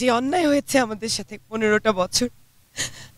যে অন্যায় হয়েছে আমাদের সাথে 15টা বছর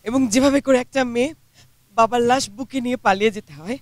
এবং যেভাবে করে একটা মেয়ে বাবার লাশ বুকে নিয়ে পালিয়ে যেতে হয়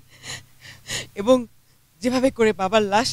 এবং যেভাবে করে বাবার লাশ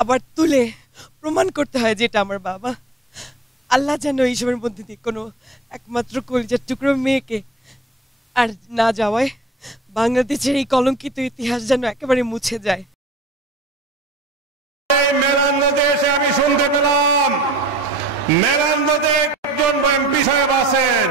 আবার তুলে প্রমাণ করতে হয় যে এটা আমার বাবা। আল্লাহ যেন এইসবের মধ্যে দিয়ে কোনো একমাত্র কলিজার টুকরো মেয়েকে আর না যাওয়ায় বাংলাদেশের এই কলঙ্কিত ইতিহাস যেন একেবারে মুছে যায়। মেলান্দে এসে আমি শুনতে পেলাম মেলান্দে একজন এমপি সাহেব আছেন,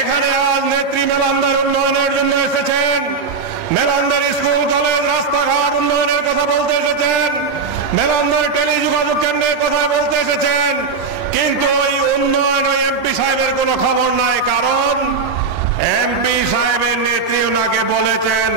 এখানে আজ নেত্রী মেলান্দার উন্নয়নের জন্য এসেছেন, মেলান্দার স্কুল কলেজ রাস্তাঘাট উন্নয়নের কথা বলতে এসেছেন, মেলান্দার টেলিযোগাযোগ কেন্দ্রের কথা বলতে এসেছেন, কিন্তু ওই উন্নয়ন ওই এমপি সাহেবের কোনো খবর নাই। কারণ এমপি সাহেবের নেত্রী ওনাকে বলেছেন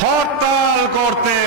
হরতাল করতে।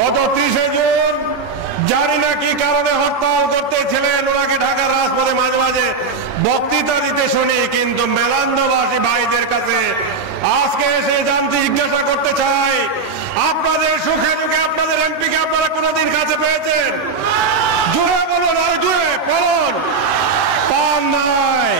গত 30 জুন জানি না কি কারণে হরতাল করতেছিলেন, ওনাকে ঢাকার রাজপথে মাঝে মাঝে বক্তৃতা দিতে শুনি, কিন্তু মেলান্দবাসী ভাইদের কাছে আজকে এসে জানতে জিজ্ঞাসা করতে চাই, আপনাদের সুখে দুঃখে আপনাদের এমপিকে আপনারা কোনদিন কাছে পেয়েছেন? জুড়ে বলুন, আর জুড়ে বলুন। পান নাই।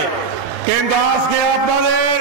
কিন্তু আজকে আপনাদের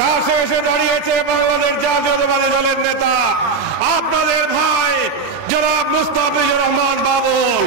কাছে এসে দাঁড়িয়েছে বাংলাদেশ জাতীয়তাবাদী দলের নেতা, আপনাদের ভাই জনাব মুস্তাফিজুর রহমান বাবুল।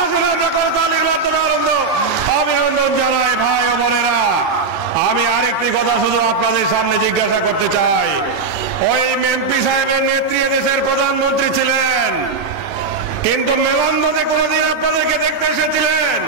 আসলে আমরা করতালির মাধ্যমে অভিনন্দন জানাই। ভাই ও বোনেরা, আমি আরেকটি কথা শুধু আপনাদের সামনে জিজ্ঞাসা করতে চাই। ওই এমপি সাহেবের নেত্রী দেশের প্রধানমন্ত্রী ছিলেন, কিন্তু মেলান্দে কোনদিন আপনাদেরকে দেখতে এসেছিলেন?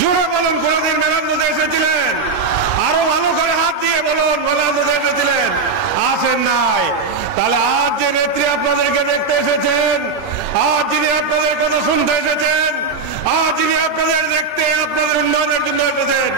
জুড়ে বলুন, কোনদিন মেলান্দে এসেছিলেন? আরো ভালো করে হাত দিয়ে বলুন, মেলান্দে এসেছিলেন? আসেন নাই। তাহলে আজ যে নেত্রী আপনাদেরকে দেখতে এসেছেন, আজ যিনি আপনাদের কথা শুনতে এসেছেন, আজ যিনি আপনাদের দেখতে আপনাদের উন্নয়নের জন্য এসেছেন,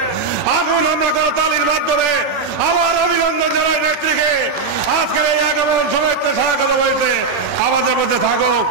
আসুন আমরা করতালির মাধ্যমে আবার অভিনন্দন জানাই নেত্রীকে। আজকের এই আগমন শুভেচ্ছা স্বাগত হয়েছে, আমাদের মধ্যে থাকুক।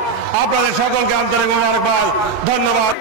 আপনাদের সকলকে আন্তরিক মোবারকবাদ, ধন্যবাদ।